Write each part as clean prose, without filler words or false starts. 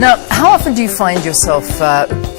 Now, how often do you find yourself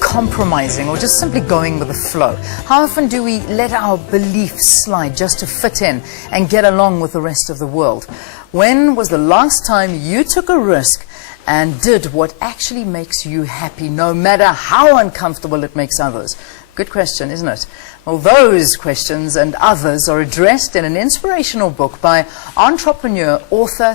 compromising or just simply going with the flow? How often do we let our beliefs slide just to fit in and get along with the rest of the world? When was the last time you took a risk and did what actually makes you happy, no matter how uncomfortable it makes others? Good question, isn't it? Well, those questions and others are addressed in an inspirational book by entrepreneur, author,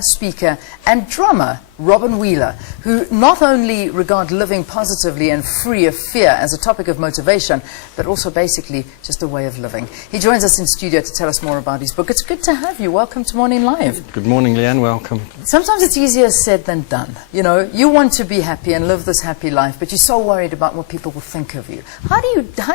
speaker, and drummer Robin Wheeler, who not only regard living positively and free of fear as a topic of motivation, but also basically just a way of living. He joins us in studio to tell us more about his book. It's good to have you. Welcome to Morning Live. Good morning, Leanne. Welcome. Sometimes it's easier said than done. You know, you want to be happy and live this happy life, but you're so worried about what people will think of you. How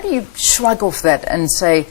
do you shrug off that and say,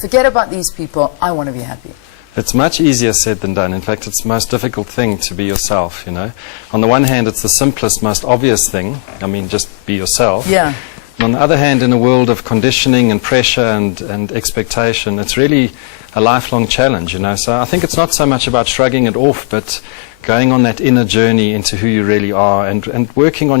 forget about these people, I want to be happy? It's much easier said than done. In fact, it's the most difficult thing to be yourself, you know. On the one hand, it's the simplest, most obvious thing. I mean, just be yourself. Yeah. And on the other hand, in a world of conditioning and pressure and expectation, it's really a lifelong challenge, you know. So I think it's not so much about shrugging it off, but going on that inner journey into who you really are and working on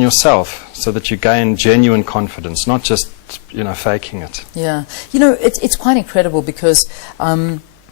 yourself so that you gain genuine confidence, not just, you know, faking it. Yeah. You know, it's quite incredible because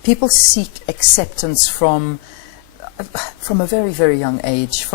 people seek acceptance from a very, very young age.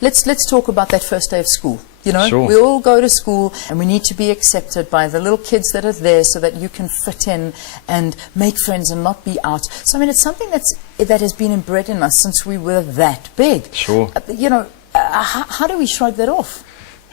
Let's talk about that first day of school. You know, Sure. We all go to school and we need to be accepted by the little kids that are there so that you can fit in and make friends and not be out. So, I mean, it's something that has been inbred in us since we were that big. Sure. You know, how do we shrug that off?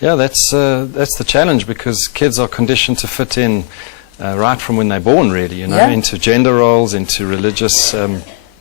Yeah, that's the challenge, because kids are conditioned to fit in right from when they're born, really, you know, Yeah. into gender roles, into religious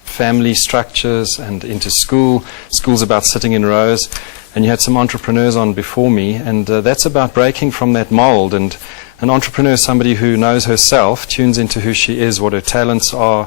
family structures, and into school. School's about sitting in rows. And you had some entrepreneurs on before me, and that's about breaking from that mold. And an entrepreneur is somebody who knows herself, tunes into who she is, what her talents are,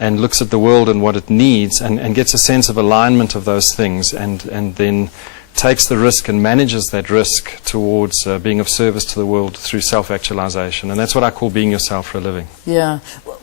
and looks at the world and what it needs, and gets a sense of alignment of those things, and then takes the risk and manages that risk towards being of service to the world through self-actualization. And that's what I call being yourself for a living. Yeah.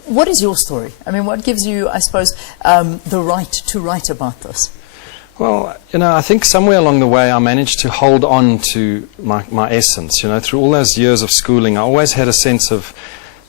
What is your story? I mean, what gives you, I suppose, the right to write about this? Well, you know, I think somewhere along the way I managed to hold on to my essence. You know, through all those years of schooling, I always had a sense of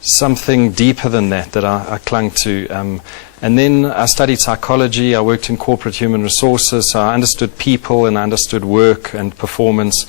something deeper than that I clung to. And then I studied psychology. I worked in corporate human resources, so I understood people and I understood work and performance.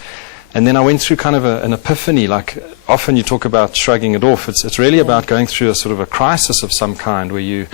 And then I went through kind of an epiphany. Like, often you talk about shrugging it off. It's really about going through a sort of a crisis of some kind where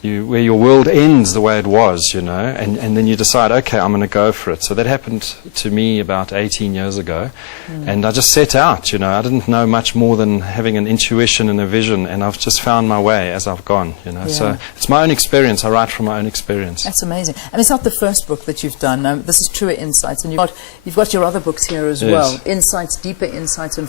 where your world ends the way it was, you know, and then you decide, okay, I'm going to go for it. So that happened to me about 18 years ago, and I just set out, you know. I didn't know much more than having an intuition and a vision, and I've just found my way as I've gone, you know. Yeah. So it's my own experience. I write from my own experience. That's amazing. And it's not the first book that you've done. This is Truer Insights, and you've got your other books here as Yes. well. Insights, Deeper Insights, and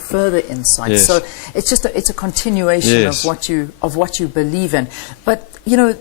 Further Insights. Yes. So it's just it's a continuation Yes. of what you believe in. But you know,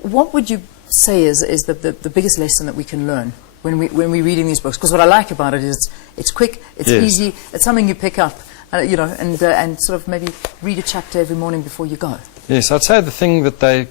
what would you say is the biggest lesson that we can learn when we're reading these books? Because what I like about it is it's quick, it's Yes. easy, it's something you pick up, you know, and sort of maybe read a chapter every morning before you go. Yes, I'd say the thing that there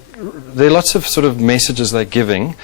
are lots of sort of messages they're giving,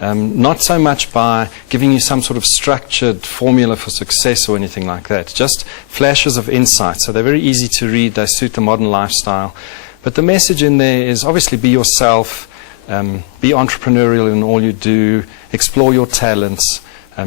not so much by giving you some sort of structured formula for success or anything like that, just flashes of insight. So they're very easy to read, they suit the modern lifestyle. But the message in there is obviously be yourself, be entrepreneurial in all you do, explore your talents,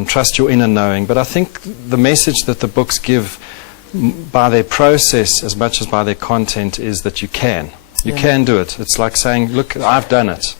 trust your inner knowing. But I think the message that the books give by their process as much as by their content is that you can. You can do it. It's like saying, look, I've done it.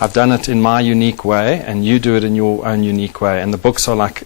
I've done it in my unique way, and you do it in your own unique way. And the books are like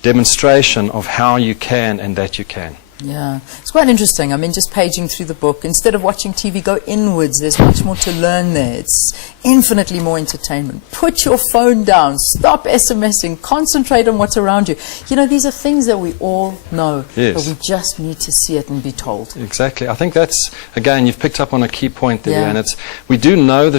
demonstration of how you can and that you can. Yeah, it's quite interesting. I mean, just paging through the book, instead of watching TV, go inwards. There's much more to learn there. It's infinitely more entertainment. Put your phone down, stop SMSing, concentrate on what's around you. You know, these are things that we all know, Yes. but we just need to see it and be told. Exactly. I think that's, again, you've picked up on a key point there, Yeah. and we do know the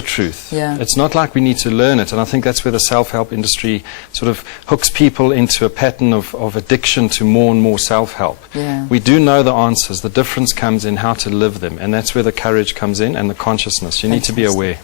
truth. Yeah. It's not like we need to learn it, and I think that's where the self-help industry sort of hooks people into a pattern of addiction to more and more self-help. Yeah. We do know the answers. The difference comes in how to live them, and that's where the courage comes in and the consciousness. You need to be aware.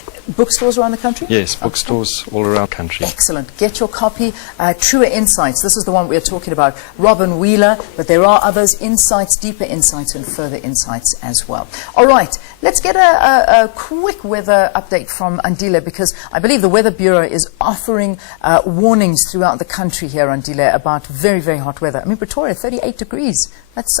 bookstores around the country? Yes, bookstores all around the country. Excellent. Get your copy. Truer Insights. This is the one we're talking about. Robin Wheeler, but there are others. Insights, deeper insights, and further insights as well. All right. Let's get a quick weather update from Andile, because I believe the Weather Bureau is offering warnings throughout the country here, Andile, about very, very hot weather. I mean, Pretoria, 38 degrees. That's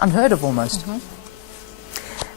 unheard of almost.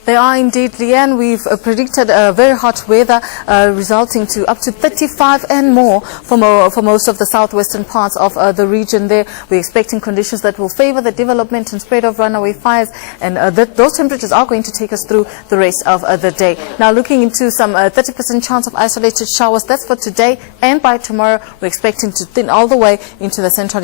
They are indeed, Leanne. We've predicted very hot weather resulting to up to 35 and more for most of the southwestern parts of the region there. We're expecting conditions that will favor the development and spread of runaway fires, and those temperatures are going to take us through the rest of the day. Now, looking into some 30% chance of isolated showers. That's for today, and by tomorrow we're expecting to thin all the way into the central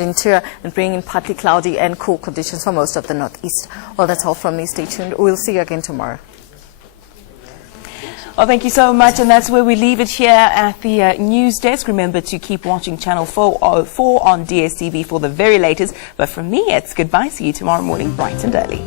interior and bring in partly cloudy and cool conditions for most of the northeast. Well, that's all from me. Stay tuned. We'll see you again tomorrow. Well, thank you so much, and that's where we leave it here at the news desk. Remember to keep watching Channel 404 on DSTV for the very latest. But from me, it's goodbye. See you tomorrow morning, bright and early.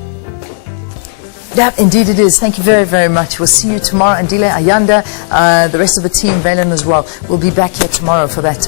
Yeah, indeed it is. Thank you very, very much. We'll see you tomorrow. Andile, Ayanda, the rest of the team, Valen as well. We'll be back here tomorrow for that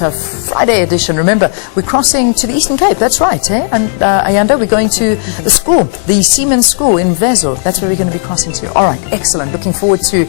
Friday edition. Remember, we're crossing to the Eastern Cape. That's right, eh? And Ayanda, we're going to the school, the Seaman School in Vezo. That's where we're going to be crossing to. All right, excellent. Looking forward to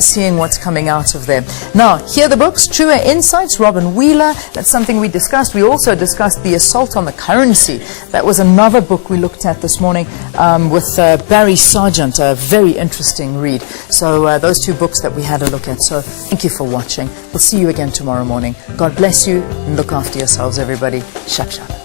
seeing what's coming out of there. Now, here are the books. Truer Insights, Robin Wheeler. That's something we discussed. We also discussed The Assault on the Currency. That was another book we looked at this morning with Barry Sargent. A very interesting read. So those two books that we had a look at. So thank you for watching. We'll see you again tomorrow morning. God bless you and look after yourselves, everybody. Shap, shap.